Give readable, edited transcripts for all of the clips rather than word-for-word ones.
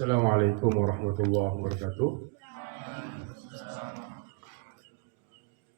Assalamualaikum warahmatullahi wabarakatuh.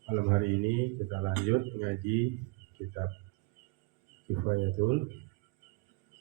Malam hari ini kita lanjut mengaji kitab Kifayatul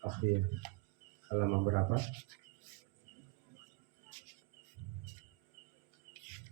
Akhyar. Halaman berapa?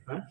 Hah?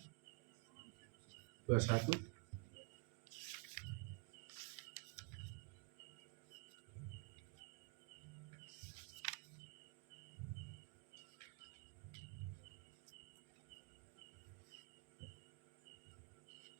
21?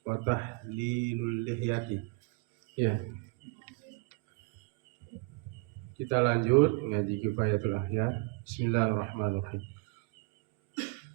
Wa tahlilul lihyati. Ya. Kita lanjut ngaji Kifayatul Akhyar. Bismillahirrahmanirrahim.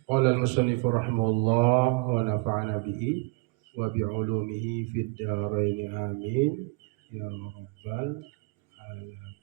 Qala al-musannif rahimahullah wa nafa'ana bihi wa bi'ulumihi fid dharain amin ya rabbal alamin.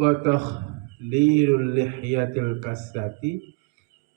Wa takhlilul lihyatil kasati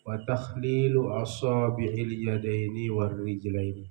wa takhlilu asabi'il yadaini war rijlaini.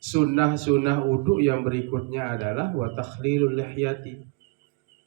Sunnah wudu yang berikutnya adalah wa takhlilul lihyati,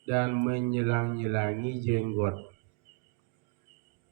dan menyelang-nyelangi jenggot,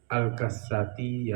al-kasati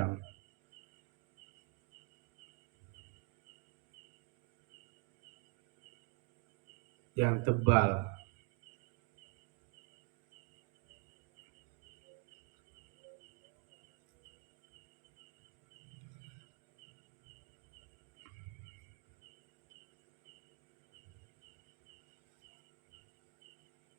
yang tebal.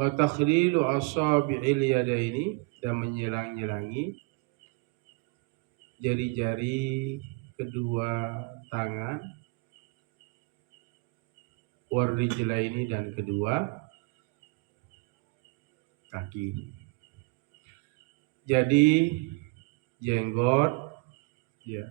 Wa takhlilu asabi'il yadaini, dan menyelang-nyelangi jari-jari kedua tangan, war rijlaini, dan kedua kaki. Jadi jenggot ya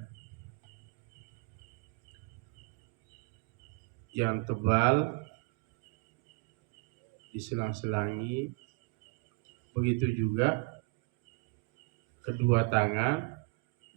yang tebal diselang-selangi, begitu juga kedua tangan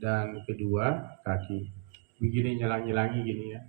dan kedua kaki. Begini nyelang-nyelangi gini ya.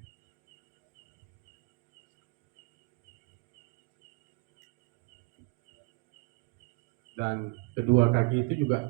Dan kedua kaki itu juga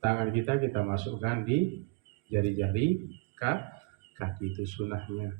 tangan kita masukkan di jari-jari kaki, itu sunnahnya.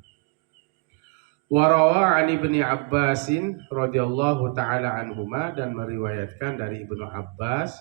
Warawa an Ibni Abbasin radhiyallahu taala anhuma, dan meriwayatkan dari Ibnu Abbas,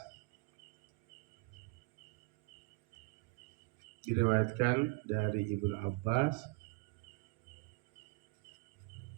diriwayatkan dari Ibnu Abbas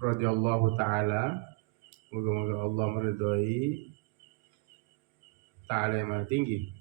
radhiyallahu taala, moga-moga Allah meridhai, taala yang maha tinggi.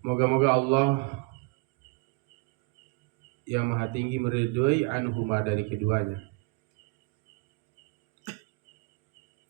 Moga-moga Allah yang maha tinggi meridhai anhuma, dari keduanya,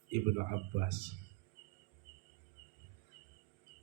Ibnu Abbas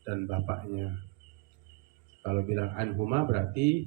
dan bapaknya. Kalau bilang anhuma berarti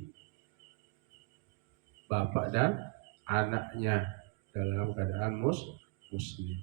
bapak dan anaknya dalam keadaan muslim.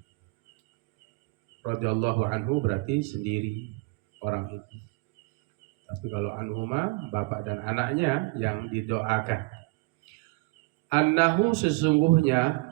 Radhiyallahu anhu berarti sendiri orang itu. Tapi kalau anhuma, bapak dan anaknya yang didoakan. Annahu, sesungguhnya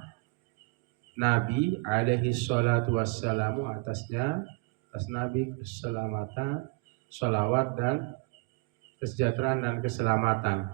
Nabi alaihi salatu wassalamu, atas Nabi keselamatan, salawat dan kesejahteraan dan keselamatan.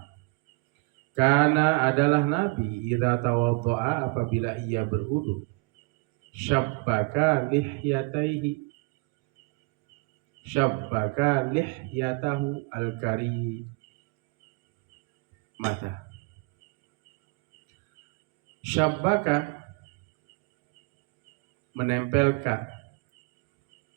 Karena adalah Nabi idza tawaddo'a, apabila ia berwudu, syabbaka lihyatahu al-karimata. Syabbaka, menempelkan,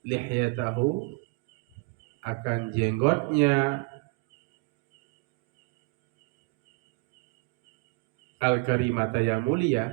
lihyatahu, akan jenggotnya, al-karimata, yang mulia,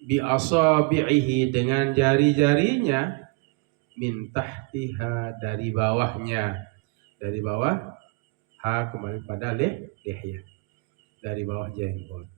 bi asabi'ihi, dengan jari-jarinya, min tahtiha, dari bawahnya. Dari bawah, ha kembali pada lihya, dari bawah jenggot.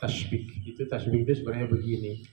Tasbih itu sebenarnya begini.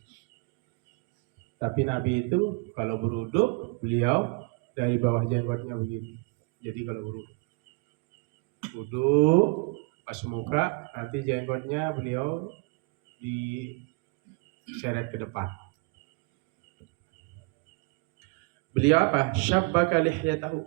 Tapi Nabi itu kalau berwudu, beliau dari bawah jenggotnya begini. Jadi kalau wudu pas muka, nanti jenggotnya beliau diseret ke depan. Beliau apa? Syabbaka lihyatahu.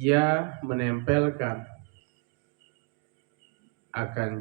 Ia menempelkan akan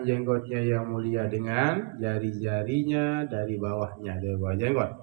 jenggotnya yang mulia dengan jari-jarinya dari bawah jenggot.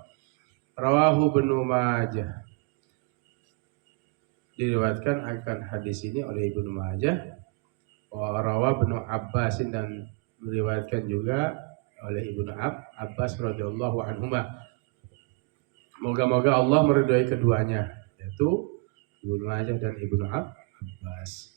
Rawahu Ibnu Majah. Diriwayatkan akan hadis ini oleh Ibnu Majah. Wa rawa Ibnu Abbas, dan meriwayatkan juga oleh Ibnu Abbas radhiyallahu anhuma. Moga-moga Allah meridhai keduanya, yaitu Ibnu Majah dan Ibnu Abbas.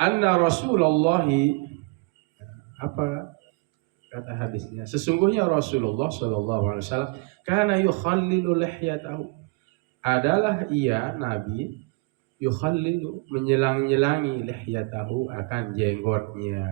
Anna Rasulullah, apa kata hadisnya? Sesungguhnya Rasulullah sallallahu alaihi wasallam kana yukhallilu lihyatahu. Adalah ia Nabi yukhallilu, menyelang-nyelangi lihyatahu, akan jenggotnya.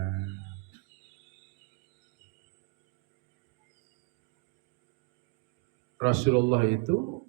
Rasulullah itu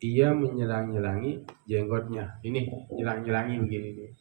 ia menyelang-nyelangi jenggotnya. Ini nyelang-nyelangi begini nih.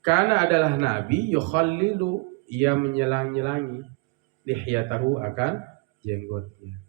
Karena adalah Nabi yukhallilu, ia menyelang-nyelangi lihyatahu, akan jenggotnya.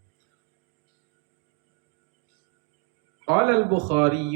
Qala al-Bukhari,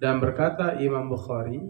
dan berkata Imam Bukhari,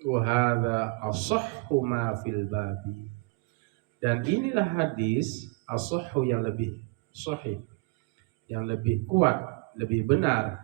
wa hadza ashahhu ma fil babi, dan inilah hadis ashahhu, yang lebih sahih, yang lebih kuat, lebih benar,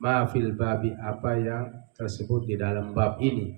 ma fil babi, apa yang tersebut di dalam bab ini.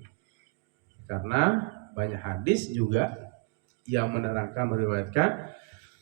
Karena banyak hadis juga yang menerangkan, meriwayatkan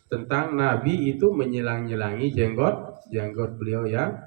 tentang Nabi itu menyelang-nyelangi jenggot beliau yang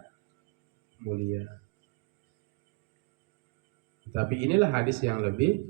mulia. Tapi inilah hadis yang lebih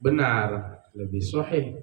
benar, lebih sahih.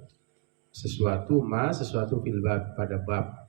Sesuatu fil bab, pada bab,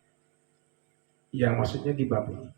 yang maksudnya di bab ini.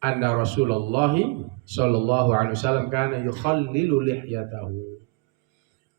Anna Rasulullah sallallahu alaihi wasallam kana yukhallilu lihyatahu.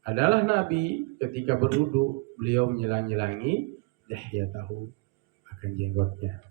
Adalah Nabi ketika berwudu, beliau menyelang-nyelangi lihyatahu, akan jenggotnya.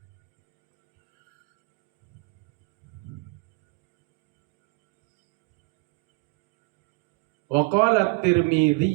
Wa qala Tirmidzi,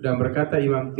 dan berkata Imam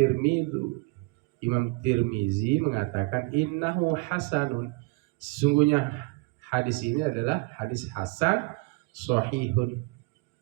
Tirmizi mengatakan innahu hasanun, sesungguhnya hadis ini adalah hadis hasan sahihun,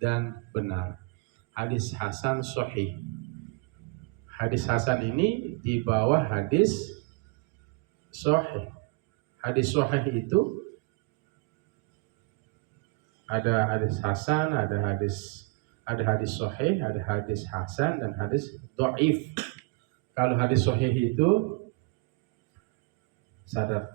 dan benar. Hadis hasan sahih. Hadis hasan ini di bawah hadis sahih. Hadis sahih itu ada hadis hasan, ada hadis sahih, ada hadis hasan, dan hadis dhaif. Kalau hadis sahih itu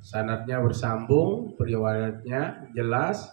sanadnya bersambung, riwayatnya jelas,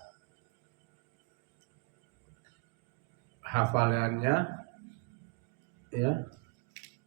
hafalannya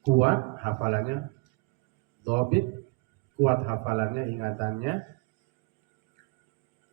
kuat, hafalannya dhabit, kuat hafalannya, ingatannya,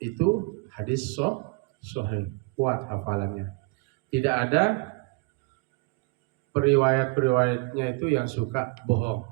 itu hadis sahih, kuat hafalannya. Tidak ada periwayat-periwayatnya itu yang suka bohong.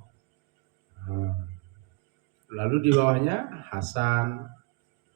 Lalu di bawahnya hasan,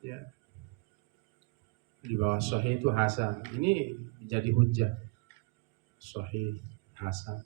ya. Di bawah sahih itu hasan. Ini jadi hujjah. Sahih, hasan.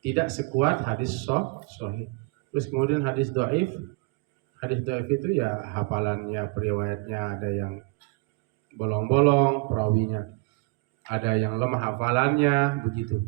Tidak sekuat hadis sahih. Terus kemudian hadis dhaif. Hadis dhaif itu ya hafalannya, periwayatnya ada yang bolong-bolong perawinya. Ada yang lemah hafalannya, begitu.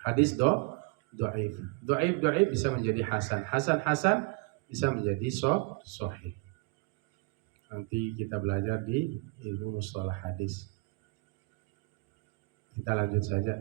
Hadis dhaif. Dhaif bisa menjadi hasan. Hasan bisa menjadi sahih. Nanti kita belajar di ilmu mustalah hadis. Kita lanjut saja.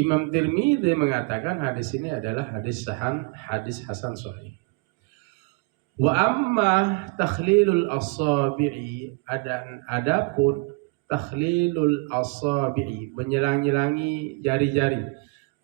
Imam Tirmidzi mengatakan hadis ini adalah hadis hasan sahih. Wa amma takhlilul asabi'i, adapun takhlilul asabi'i, menyelang-nyelangi jari-jari.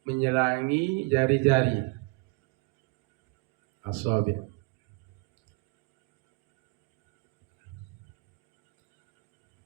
menyelangi jari-jari asabi'.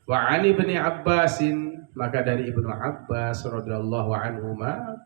Wa 'ani ibni Abbasin, maka dari Ibnu Abbas radhiyallahu anhuma,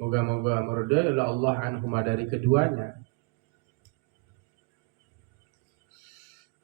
moga-moga meridai Allah anhuma dari keduanya,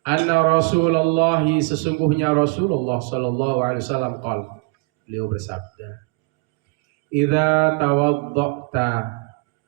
anna Rasulullah, sesungguhnya Rasulullah sallallahu alaihi wasallam qala, beliau bersabda, idza tawadda'ta,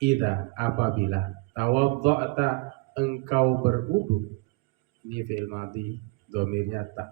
idza apabila, tawadda'ta engkau berwudu, ini fi'il madhi, dhamirnya ta,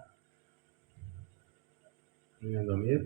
ini dhamir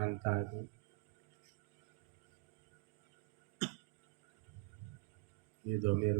anta itu. Ini dhamir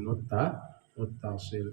muttasil.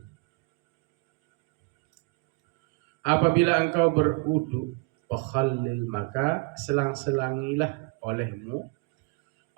Apabila engkau berwudu, fakhallil, maka selang-selangilah olehmu,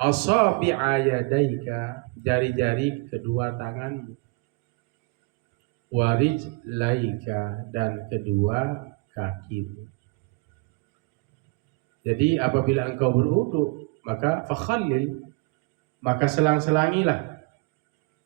asabi'a yadaika, jari-jari kedua tanganmu, warijlaika, dan kedua kakimu. Jadi apabila engkau berwudu, maka fakhallil, maka selang-selangilah,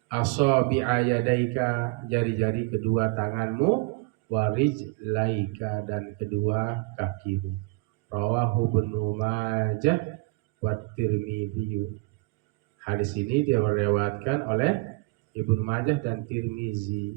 asabi'a yadaika, jari-jari kedua tanganmu, warijlaika, dan kedua kakimu. Rawahu Ibnu Majah wa Tirmidzi. Hadis ini dia diriwayatkan oleh Ibnu Majah dan Tirmizi.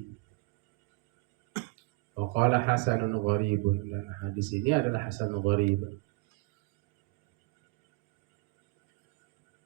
Wa qala hasanun gharibun, dan hadis ini adalah hasanun gharib.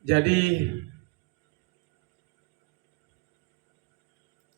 Jadi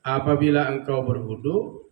apabila engkau berwudu,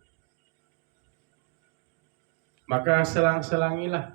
maka selang-selangilah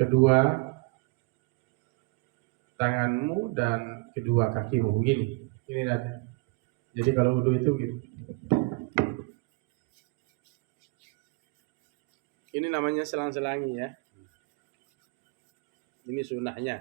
kedua tanganmu dan kedua kakimu, begini. Ini nanti. Jadi kalau wudu itu gitu. Ini namanya selang-selangi ya. Ini sunnahnya.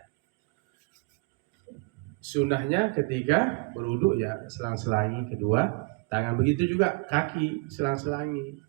Sunnahnya ketika berwudu ya selang-selangi kedua tangan. Begitu juga kaki selang-selangi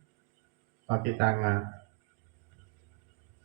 pakai tangan.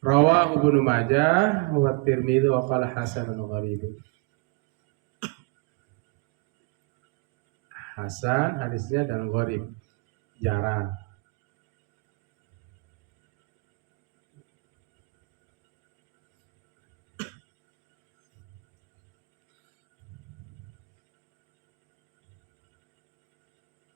Rawahu Ibnu Majah wa Tirmidzi wa qala hasanun gharib. Hasan hadisnya dan gharib, jarang.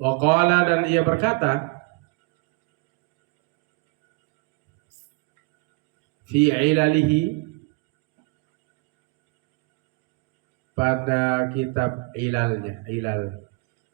Wa qala, dan ia berkata, fi ilalihi, pada kitab ilalnya,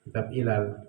kitab ilal.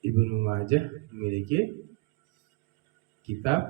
Ibnu Majah memiliki kitab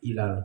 ilal.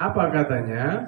Apa katanya?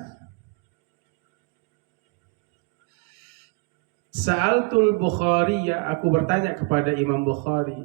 Sa'altul Bukhari, ya, aku bertanya kepada Imam Bukhari,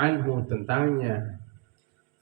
anhu, tentangnya,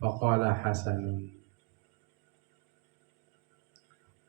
faqala hasanun.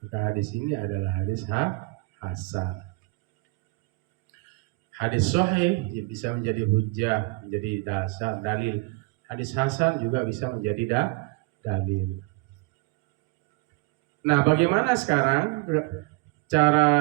Maka hadis ini adalah hadis hasan. Hadis sahih bisa menjadi hujjah, menjadi dasar, dalil. Hadis hasan juga bisa menjadi dalil. Nah, bagaimana sekarang cara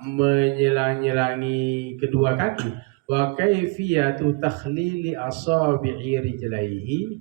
menyelang-nyelangi kedua kaki? Wa kaifiyatu takhlili asabi'i rijlaihi,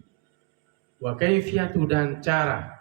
wa kaifiyatu, dan cara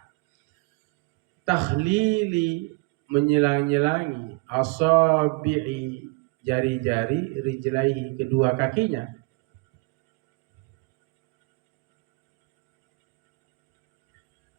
takhlili, menyelang-nyelangi, asabi'i, jari-jari, rijlaihi, kedua kakinya.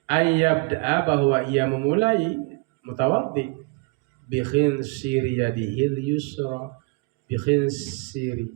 Ayyabda'a, bahwa ia memulai, mutawaddi, bi khinsiri yadihil yusra, bi khinsiri,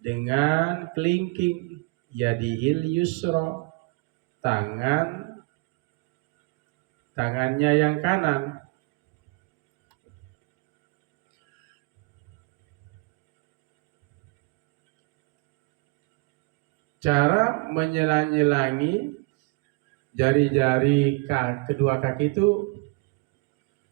dengan kelingking, yadihil yusra, tangan tangannya yang kanan. Cara menyelang-nyelangi jari-jari kedua kaki itu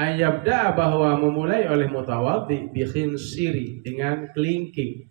ayabda, bahwa memulai oleh mutawaddi bi khinsiri, dengan kelingking.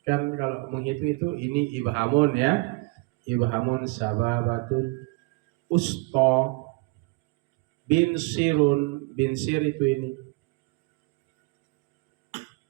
Kan kalau menghitung itu ini ibhamun ya, ibhamun sababatun usto bin sirun, bin sir itu ini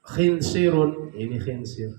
khinsirun, ini khinsir,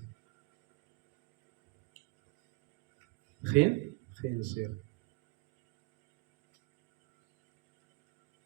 khinsir,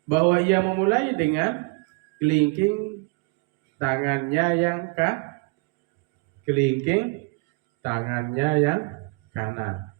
bahwa ia memulai dengan kelingking tangannya yang kelingking tangannya yang kanan.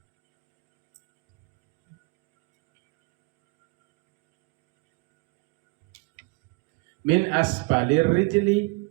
Min asfalir rijli,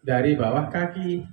dari bawah kaki.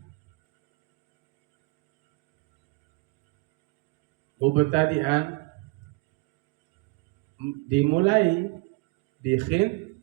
Mubtadi'an, dimulai bikin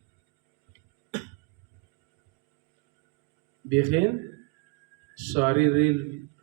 sorry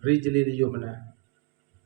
rijlil yumna,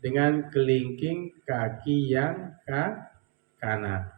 dengan kelingking kaki yang kanan.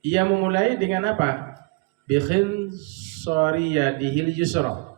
Ia memulai dengan apa? Bikin sorry yadihil yusra,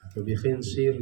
atau bikin sir,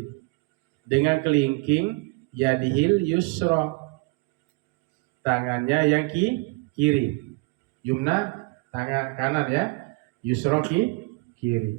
dengan kelingking yadihil yusra, tangannya yang kiri. Yumna tangan kanan ya, yusra kiri.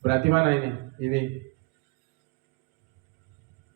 Berarti mana ini?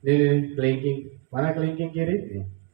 Ini kelingking. Mana kelingking kiri? Ini.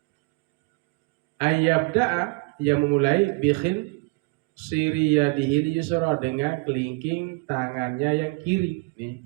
Ayyabda'a, yang memulai bikin siriyadihil yusra, dengan kelingking tangannya yang kiri. Nih.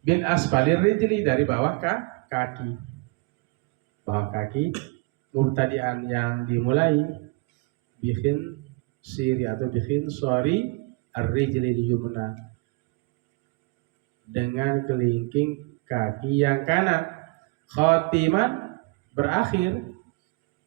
Bin asfalir rijli, dari bawah kaki. Bawah kaki. Mubtadi'an, yang dimulai bikin siri atau bikin sorry ar-rijlil yumna, dengan kelingking kaki yang kanan. Khotiman, berakhir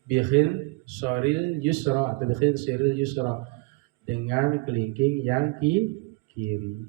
bikin soril yusra atau bikin siril yusra, dengan kelingking yang kiri.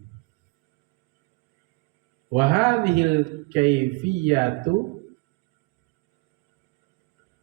Wahadhil kaifiyatu,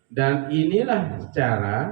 dan inilah cara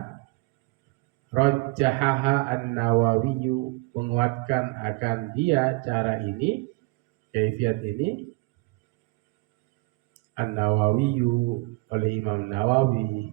rajjahaha an-Nawawi, menguatkan akan dia cara ini, kaifiyat ini, an-Nawawi, oleh Imam Nawawi,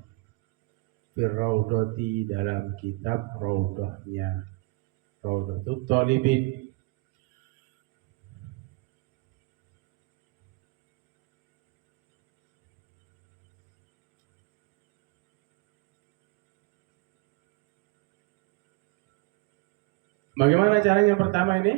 fir raudhati, dalam kitab raudhahnya, Raudhatut Thalibin. Bagaimana caranya? Yang pertama ini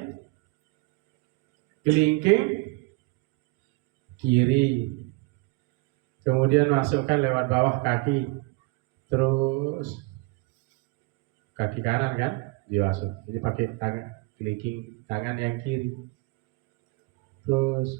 kelingking kiri, kemudian masukkan lewat bawah kaki, terus kaki kanan kan dimasuk. Jadi pakai tangan, kelingking tangan yang kiri, terus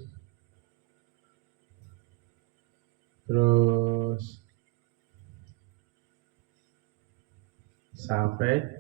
sampai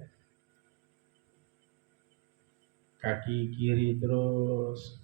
kaki kiri, terus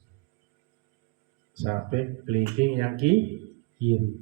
sampai kelingking yang kiri.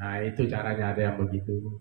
Nah, itu caranya, ada yang begitu.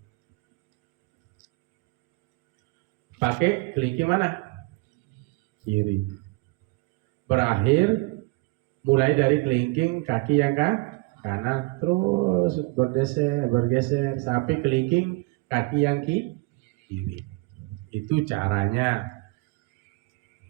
Pakai kelingking mana? Kiri. Berakhir mulai dari kelingking kaki yang kanan, terus bergeser sampai kelingking kaki yang kiri. Itu caranya.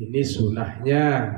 Ini sunahnya.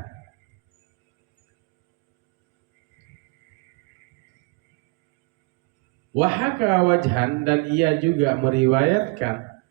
Wahaka wajhan, dan ia juga meriwayatkan,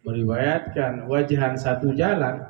meriwayatkan wajhan, satu jalan,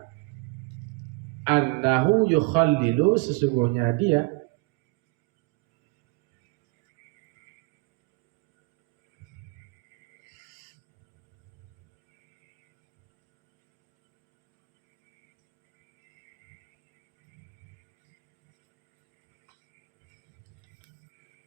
annahu yukhallilu, sesungguhnya dia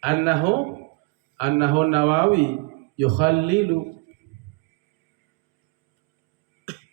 annahu Nawawi yukhallilu,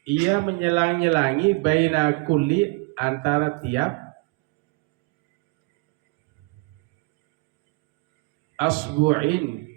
ia menyelang-nyelangi baina kulli, antara tiap asbu'in,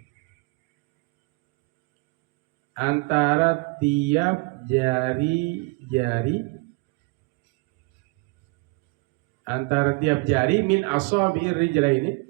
antara tiap jari-jari, antara tiap jari, min asabi'ir rijlaini,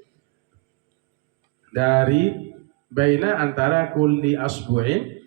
dari baina antara kulli asbu'in,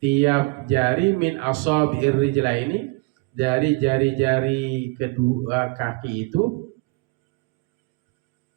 tiap jari, min asabi'ir rijlaini, dari jari-jari kedua kaki itu,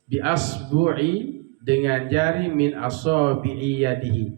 bi asbu'i, dengan jari, min asabi'i yadihi,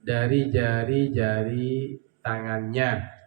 dari jari-jari tangannya.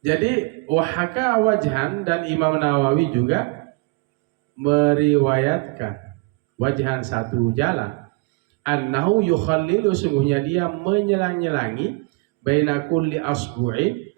Jadi wahaka wajhan, dan Imam Nawawi juga meriwayatkan wajhan, satu jalan, annahu yukhallilu, sungguhnya dia menyelang-nyelangi, baina kulli asbu'in,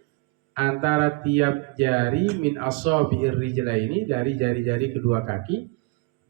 antara tiap jari, min asabi'ir rijlaini, dari jari-jari kedua kaki,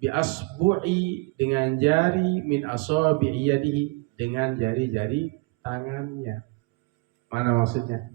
bi asbu'i, dengan jari, min asabi'i yadihi, dengan jari-jari tangannya. Mana maksudnya?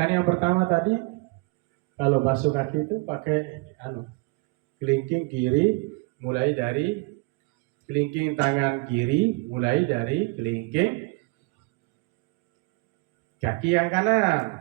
Kan yang pertama tadi kalau basuh kaki itu pakai kelingking kiri, mulai dari kelingking tangan kiri, mulai dari kelingking kaki yang kanan.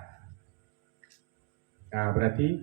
Nah berarti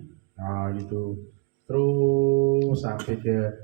gitu terus sampai ke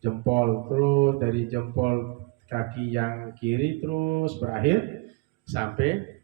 jempol, terus dari jempol kaki yang kiri terus berakhir sampai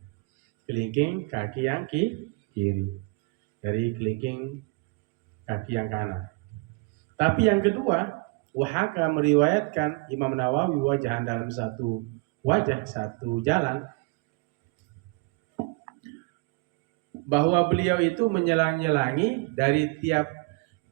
kelingking kaki yang kiri, dari kelingking kaki yang kanan. Tapi yang kedua, wahaka meriwayatkan Imam Nawawi wajahan, dalam satu wajah, satu jalan, bahwa beliau itu menyelang-nyelangi dari tiap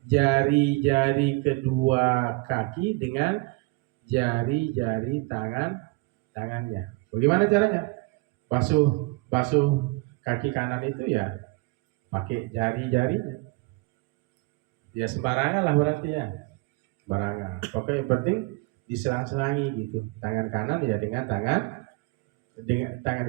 jari-jari kedua kaki dengan jari-jari tangannya. Bagaimana caranya? Basuh kaki kanan itu ya pakai jari-jarinya. Ya sembarangan lah berarti ya. Sembarangan. Pokoknya yang penting diselang-selangi gitu. Tangan kanan ya dengan tangan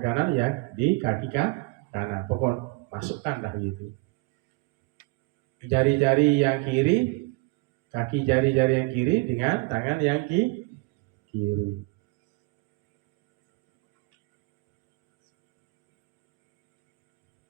kanan ya di kaki kanan. Pokok masukkan lah gitu. Jari-jari yang kiri, kaki jari-jari yang kiri dengan tangan yang kiri.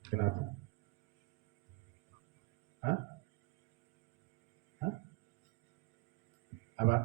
Kenapa? Hah? Apa?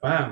Paham?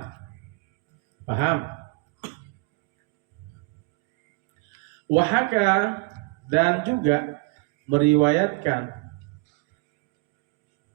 Wahaka, dan juga meriwayatkan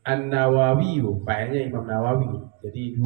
An-Nawawi, kayaknya Imam Nawawi. Jadi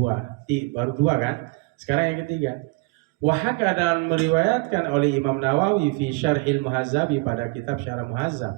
baru dua kan? Sekarang yang ketiga. Wahaka, dan meriwayatkan oleh Imam Nawawi fi Syarhil Muhazzabi, pada kitab Syarah Muhazzab.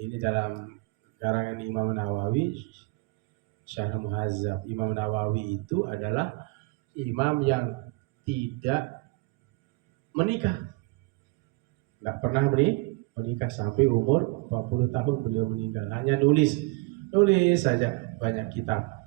Ini dalam karangan Imam Nawawi, Syarah Muhazzab. Imam Nawawi itu adalah imam yang tidak menikah. Tidak pernah menikah sampai umur 40 tahun beliau meninggal. Hanya nulis saja banyak kitab.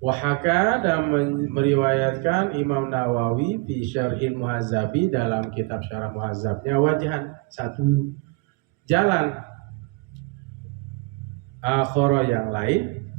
Wahaka, dan meriwayatkan Imam Nawawi fi Syarhil Muhazzabi, dalam kitab Syarah Muhazzabnya, wajahan, satu jalan, akhara, yang lain,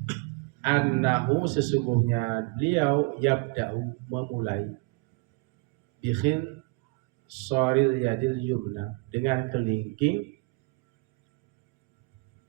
annahu, sesungguhnya beliau, yabda'u, memulai, bikhin soril yadil yumna, dengan kelingking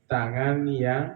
tangan yang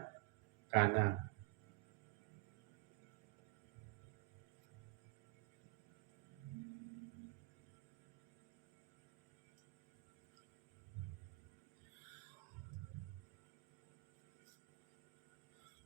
kanan.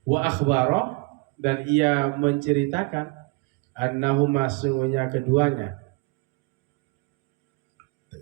Wa akhbara, dan ia menceritakan, annahuma, sesungguhnya keduanya,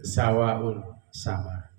sawaun, sama.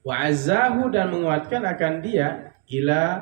Wa azzahu dan menguatkan akan dia ila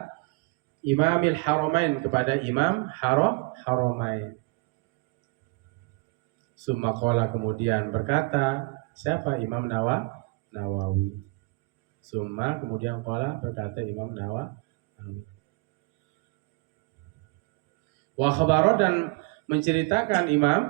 Imamil Haramain kepada Imam Haramain. Summa qala kemudian berkata, siapa? Imam Nawawi. Summa kemudian qala berkata Imam Nawawi. Wa khabara dan menceritakan Imam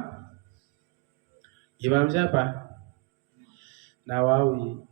siapa? Nawawi.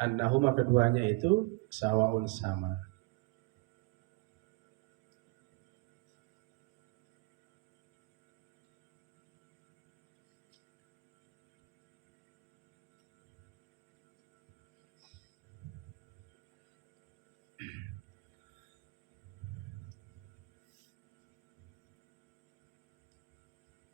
Annahuma keduanya itu sawaun sama.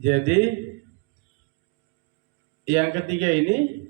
Jadi yang ketiga ini,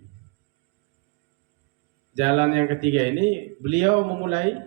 jalan yang ketiga ini beliau memulai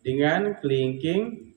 dengan kelingking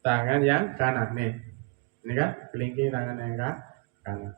tangan yang kanan nih. Ini kan kelingking tangan yang kanan.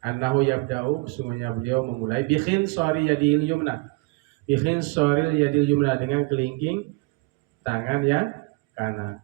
Annahu yabda'u, sesungguhnya beliau memulai bikhin sari yadil yumna. Bikhin sari yadil yumna dengan kelingking tangan yang kanan.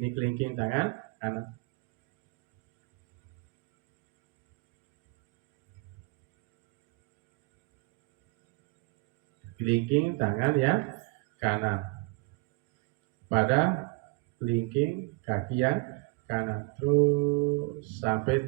Ini kelingking tangan kanan. Kelingking tangan yang kanan pada kelingking kaki yang kanan terus sampai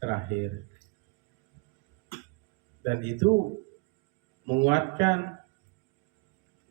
terakhir, dan itu menguatkan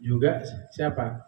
juga siapa?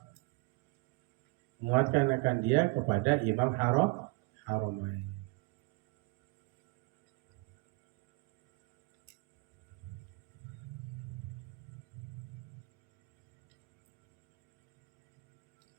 Menguatkan akan dia kepada Imam Haramain.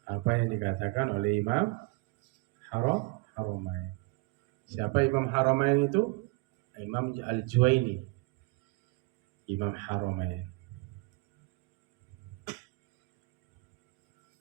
Apa yang dikatakan oleh Imam Haramain. Siapa Imam Haramain itu? Imam Al-Juwaini, Imam Haramain.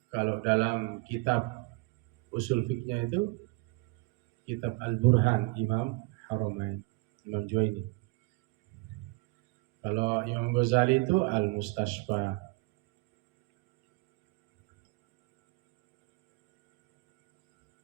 Kalau dalam kitab usul fiknya itu kitab Al-Burhan, Imam Haramain, Imam Juwaini. Kalau Imam Ghazali itu Al-Mustasfa.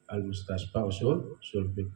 Al-Mustasfa usul fiqh.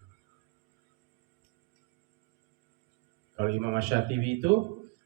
Kalau Imam Asy-Syatibi itu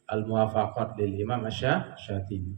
Al-Muwafaqat lil Imam Asy-Syatibi.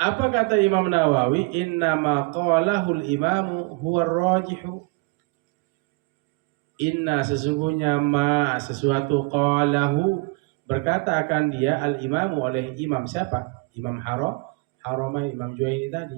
Apa kata Imam Nawawi? Innama qalahul imamu huwa rajihu. Inna sesungguhnya ma sesuatu qalahu berkata akan dia al-imamu oleh imam siapa? Imam Haramain, Imam Juwaini tadi.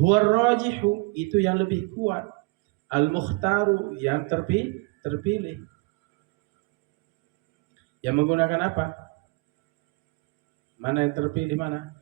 Huwa rajihu itu yang lebih kuat. Al-mukhtaru yang terpilih. Yang menggunakan apa? Mana yang terpilih mana?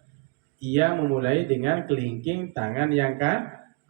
Ia memulai dengan kelingking tangan yang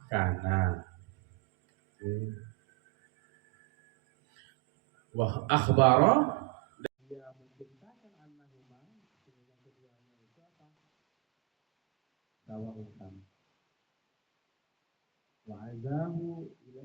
kanan. Wah akhbara, dia menceritakan annahuma yang keduanya itu apa? Sawa'un sama. Wa azahu ila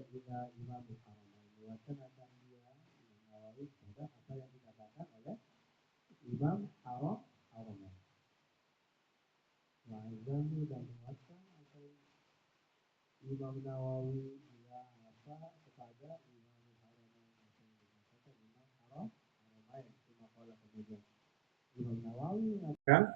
Imam Haramain. Wacanakan dia Imam Nawawi pada apa yang dikatakan oleh Imam Haramain. Wa azahu dan menguatkan atau Imam Nawawi dia apa kepada Imam Haramain atau dikatakan Imam Haramain. Cuma kalau kemudian Imam Nawawi mengatakan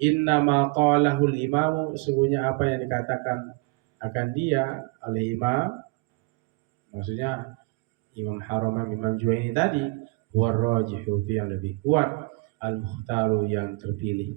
innama qalahul imamu, sesungguhnya apa yang dikatakan akan dia oleh imam, maksudnya Imam Haramain, Imam Juwaini tadi, warrajihu yang lebih kuat, al-mukhtaru yang terpilih.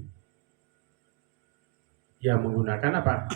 Yang menggunakan apa?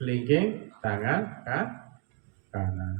Kelingking tangan kanan.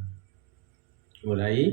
Mulai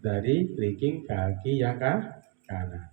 dari kelingking kaki yang kanan. kanan.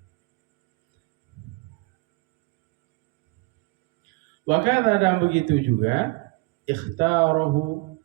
Wakana dan begitu juga ikhtarahu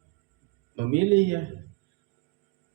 memilih ya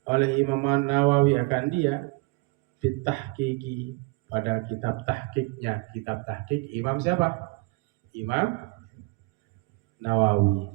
oleh Imam Nawawi akan dia bitahqiqi pada kitab tahqiqnya. Kitab tahqiq Imam siapa? Imam Nawawi.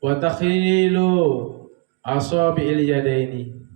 Wa takhlilu asabi'il yadaini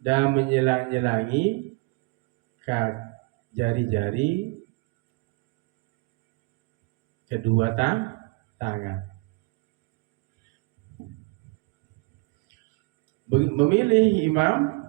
dan menyelang-nyelangi jari-jari kedua tangan. Memilih Imam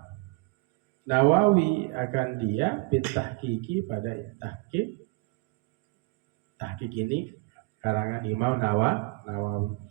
Nawawi akan dia bitahqiqi pada tahqiq. Tahqiq ini karangan Imam Nawawi.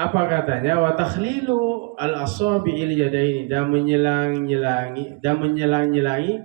Apa katanya? Wa takhlilu al-asabi'il yadaini dan menyelang-nyelangi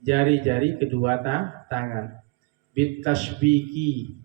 jari-jari kedua tangan. Bitasbiki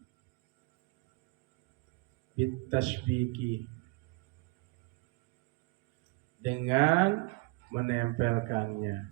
dengan menempelkannya.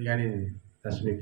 Dengan ini tasbih.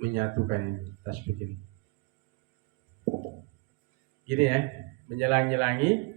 Menyatukan ini tasbih ini. Gini ya, menyelang-nyelangi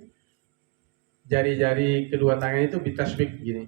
jari-jari kedua tangan itu bitasbih gini.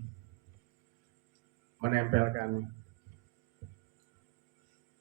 Menempelkan.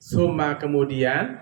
Summa kemudian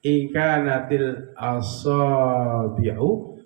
inkanatil asabi'u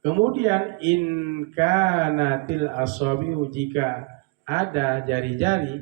kemudian inkanatil asabi'u jika ada jari-jari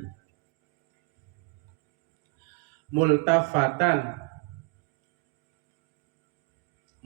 multafatan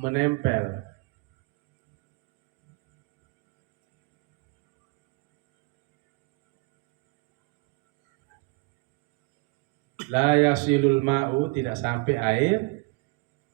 menempel la yasilul ma'u tidak sampai air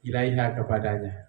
ilaiha kepadanya.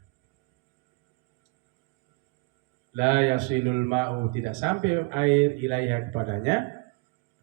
La yasilul ma'u tidak sampai air ilaiha kepadanya.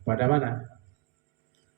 Pada mana?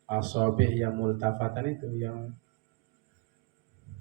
Asabi' yang multafatan itu yang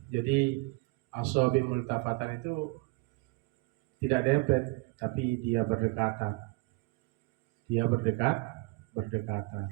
jadi asabi' multafatan itu tidak dempet tapi dia berdekatan. Dia berdekatan.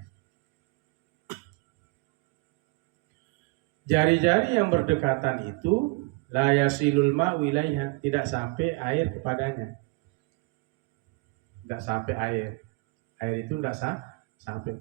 Jari-jari yang berdekatan itu la yasilul ma'u ilaiha tidak sampai air kepadanya. Tidak sampai air. Air itu tidak sampai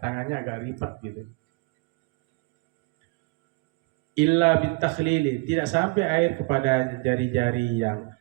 tangannya agak lipat gitu. Illa bitakhlili tidak sampai air kepada jari-jari yang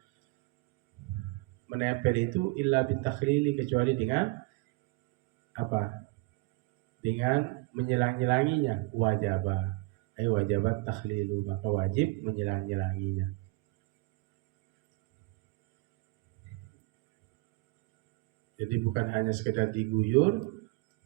menempel itu illa bitakhlili kecuali dengan apa? Dengan menyelang-nyelanginya wajabat takhlilu maka wajib menyelang-nyelanginya. Jadi bukan hanya sekedar diguyur,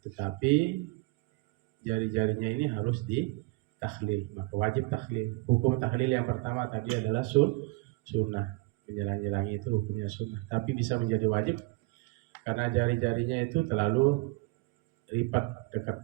tetapi jari-jarinya ini harus ditakhlil, maka wajib takhlil. Hukum takhlil yang pertama tadi adalah sunnah, menyelang-nyelangi itu hukumnya sunnah, tapi bisa menjadi wajib karena jari-jarinya itu terlalu lipat dekat.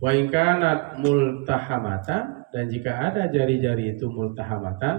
Wa in kanat multahamatan dan jika ada jari-jari itu multahamatan,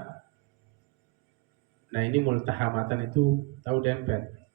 nah ini multahamatan itu tahu dempet.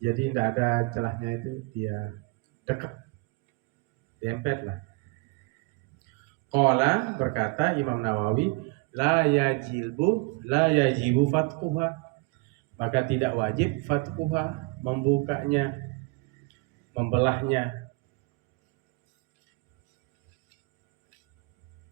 Jadi tidak ada celahnya itu dia dekat dempet lah. Qala berkata Imam Nawawi la yajibu fatquha maka tidak wajib fatquha membukanya membelahnya.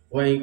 Wa in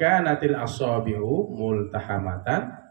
kanatil asabi'u multahamatan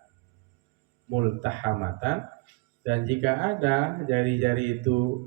dan jika ada jari-jari itu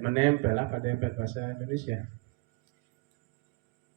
menempel apa dempet bahasa Indonesia?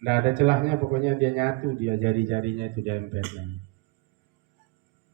Nggak ada celahnya pokoknya dia nyatu dia jari-jarinya itu dempet.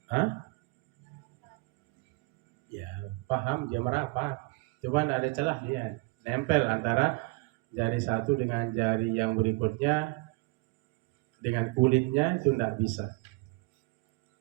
Hah? Ya paham dia merapat. Cuma nggak ada celah dia nempel antara jari satu dengan jari yang berikutnya dengan kulitnya itu tidak bisa.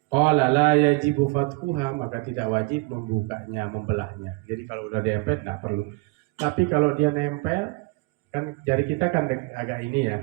Qala la yajibu fathuha, maka tidak wajib membukanya, membelahnya. Jadi kalau udah diempet tidak perlu. Tapi kalau dia nempel, kan jari kita kan agak ini ya,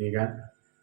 iya kan?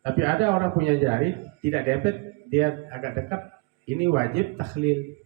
Tapi ada orang punya jari tidak diempet, dia agak dekat, ini wajib takhlil.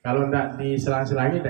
Kalau tidak diselang-selangi,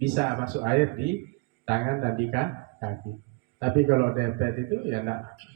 bisa masuk air di tangan dan di kaki. Tapi kalau dempet itu ya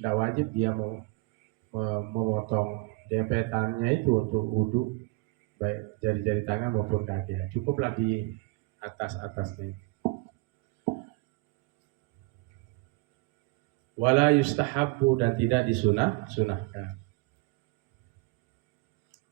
tidak wajib dia mau memotong dempetannya itu untuk wudhu, baik jari-jari tangan maupun kaki. Cukuplah di atas-atasnya. Wala yustahabbu, dan tidak sunahkan.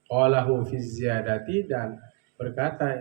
Qalahu fi ziyadati, dan berkata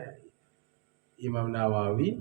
Imam Nawawi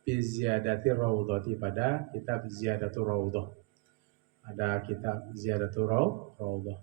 fi ziyadati raudhati, pada kitab Ziyadatul Raudhah. Ada kitab Ziyadatul Raudhah.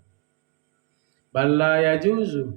Balla yajuzu,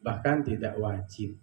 bahkan tidak wajib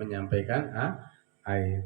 menyampaikan air.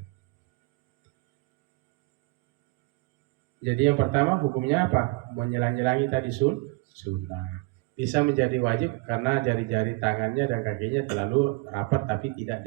Jadi yang pertama hukumnya apa? Menyelang-nyelangi tadi sunnah. Bisa menjadi wajib karena jari-jari tangannya dan kakinya terlalu rapat tapi tidak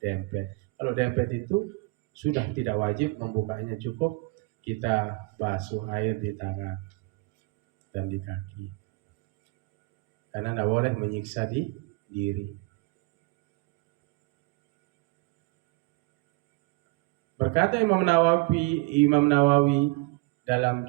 dempet. Kalau dempet itu sudah tidak wajib membukanya, cukup kita basuh air di tangan dan di kaki. Karena tidak boleh menyiksa di diri. Berkata Imam Nawawi dalam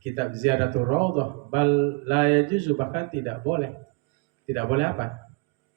kitab Ziyadatul Raudhah, bal la yajuzu, bahkan tidak boleh. Tidak boleh apa?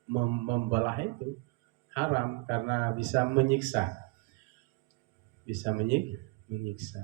Membelah itu haram karena bisa menyiksa. Bisa menyiksa.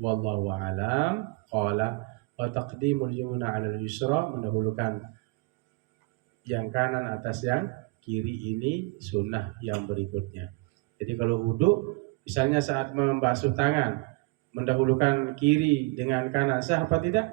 Wallahu a'lam. Qala wa taqdimul yumna 'ala al-yusra, mendahulukan yang kanan atas yang kiri ini sunnah yang berikutnya. Jadi kalau wudhu, misalnya saat membasuh tangan, mendahulukan kiri dengan kanan, sah apa tidak?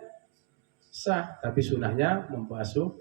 Sah, tapi sunnahnya membasuh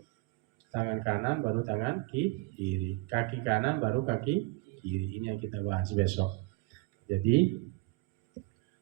tangan kanan baru tangan kiri, kaki kanan baru kaki kiri. Ini yang kita bahas besok. Jadi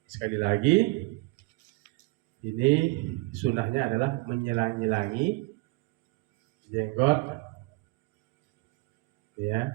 sekali lagi, ini sunnahnya adalah menyelang-nyelangi jenggot, ya,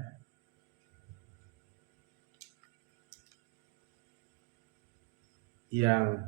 yang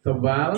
tebal,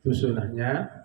itu sunnahnya.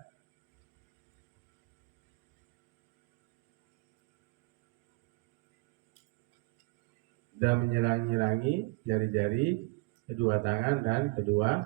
Dan menyelang-nyelangi jari-jari kedua tangan dan kedua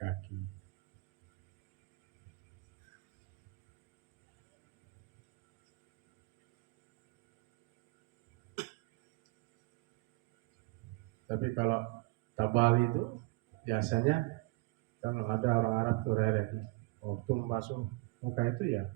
kaki. Tapi kalau tabal itu biasanya kalau ada orang Arab tuh rere, waktu membasuh muka itu ya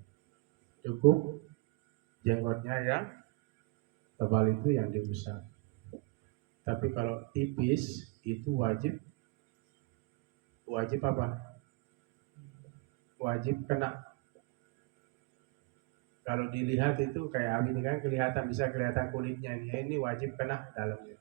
cukup jenggotnya yang tebal itu yang diusap. Tapi kalau tipis itu wajib apa? Wajib kena. Kalau dilihat itu kayak ini kan kelihatan, bisa kelihatan kulitnya, ini wajib kena dalamnya.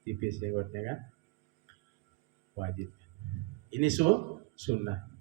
Tipis jenggotnya kan wajib. Ini sunnah.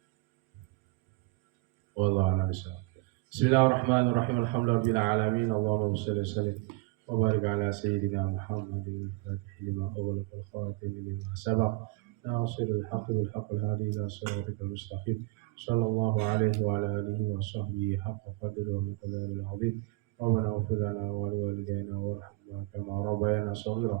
Wallahu a'lam bishawab. Bismillahirrahmanirrahim. Alhamdulillahirabbil alamin. Allahumma shalli wa sallim wa barik ala sayyidina Muhammadin al-fatih lima ughliqa al-khatim lima sabaq nasiril haqqi bil haqqil hadi ila siratal mustaqim. Sallallahu alaihi wa ala alihi wa sahbihi haqqa qadrihi wa miqdaril azim. Rabbana ighfir lana wa liwalidayna warhamna kama rabbayana shaghira.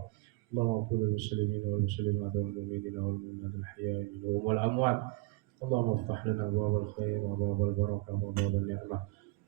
Allahumma ighfir lil muslimina wal muslimat wal mu'minina wal mu'minat al-ahya'i minhum wal amwat. اللهم افتح لنا باب الخير وباب البركة وباب النعمة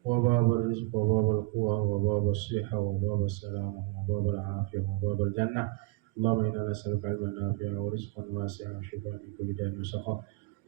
وباب الرزق وباب القوة وباب الصحة وباب السلامة وباب العافية وباب الجنة. اللهم إنا نسألك علما نافعا ورزقا واسعا وشفاء من كل داء وسقم.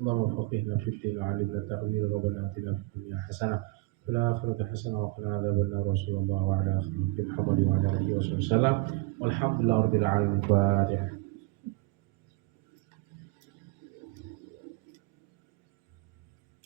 اللهم فقهنا في الدين وعلمنا التأويل. ربنا آتنا في الدنيا حسنة fil akhirati hasanah wa qina adzabannar. Rasulullah wa ala alihi Muhammad wa ala alihi wasallam. Walhamdulillahirabbil alamin. Fatihah.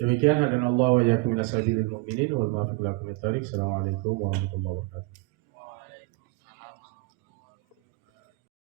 Demikian hadanallahu wa iyyakum ila sabilil mu'minin wal muwaffiq lakum lit thariq. Assalamualaikum warahmatullahi wabarakatuh.